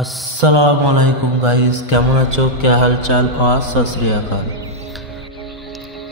আসসালামু আলাইকুম গাইস, কেমন আছো? क्या हाल चाल और सत श्री अकाल।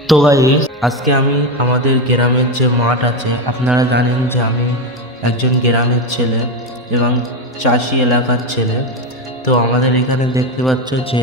তো গাইস, আজকে আমি আমাদের গ্রামের যে মাঠ আছে, আপনারা জানেন যে আমি একজন গ্রামের ছেলে এবং চাষি এলাকার ছেলে। তো আমাদের এখানে দেখতে পাচ্ছ যে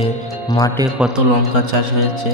মাঠে কত লঙ্কা চাষ হয়েছে,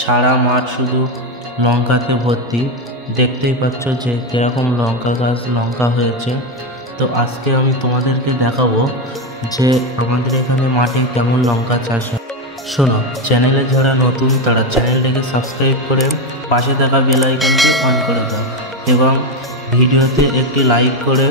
সারা মাঠ শুধু লঙ্কাতে ভর্তি। দেখতেই পাচ্ছ যে কীরকম লঙ্কা গাছ লঙ্কা হয়েছে। তো আজকে আমি তোমাদেরকে দেখাবো যে আমাদের এখানে মাঠে কেমন লঙ্কা চাষ হয়। শোনো, চ্যানেলে যারা নতুন তারা চ্যানেলটাকে সাবস্ক্রাইব করে পাশে থাকা বেল আইকনটি অন করে দাও এবং ভিডিওতে একটি লাইক করে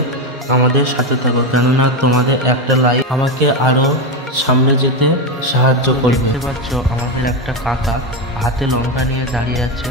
আমাদের সাথে থাকো, কেননা তোমাদের একটা লাইক আমাকে আরও সামনে যেতে সাহায্য করবে। দেখতে পাচ্ছ আমাদের একটা কাকা হাতে লঙ্কা নিয়ে দাঁড়িয়ে আছে।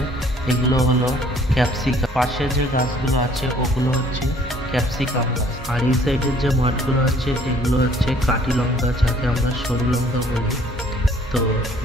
এগুলো হলো ক্যাপসিকাম। পাশে যে গাছগুলো আছে ওগুলো হচ্ছে ক্যাপসিকাম গাছ, আর এই সাইডের যে মাঠগুলো আছে এগুলো হচ্ছে কাটি লঙ্কা, যাকে আমরা সরু লঙ্কা বলি। তো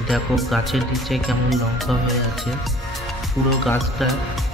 দেখো গাছের নিচে কেমন লঙ্কা হয়ে আছে, পুরো গাছটা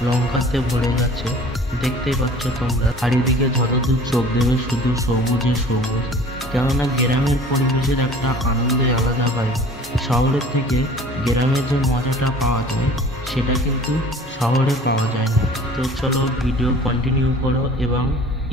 লঙ্কাতে ভরে গেছে, দেখতেই পাচ্ছ তোমরা। আর এদিকে যতদূর চোখ দেবে শুধু সবুজে সবুজ, কেননা গ্রামের পরিবেশের একটা আনন্দই আলাদা পাই। শহরের থেকে গ্রামের যে মজাটা পাওয়া যায় সেটা কিন্তু শহরে পাওয়া যায় না। তো চলো ভিডিও কন্টিনিউ করো এবং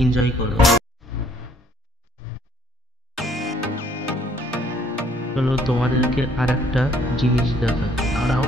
এনজয় করো। চলো তোমাদেরকে আর একটা জিনিস দেখা দাঁড়াও।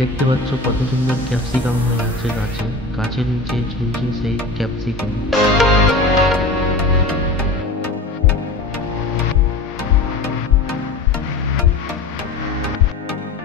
দেখতে পাচ্ছ কত সুন্দর ক্যাপসিকাম হয়ে আছে গাছে, গাছের নিচে ঝুলছে সেই ক্যাপসিকাম।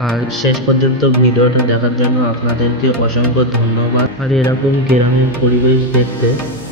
আর শেষ পর্যন্ত ভিডিওটা দেখার জন্য আপনাদেরকে অসংখ্য ধন্যবাদ। আর এরকম গ্রামের পরিবেশ দেখতে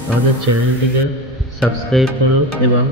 আমাদের চ্যানেলটিকে সাবস্ক্রাইব করো এবং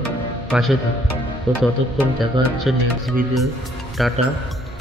পাশে থাকো। তো ততক্ষণ দেখা হচ্ছে next video. Tata,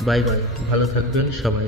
bye bye, ভালো থাকবেন সবাই।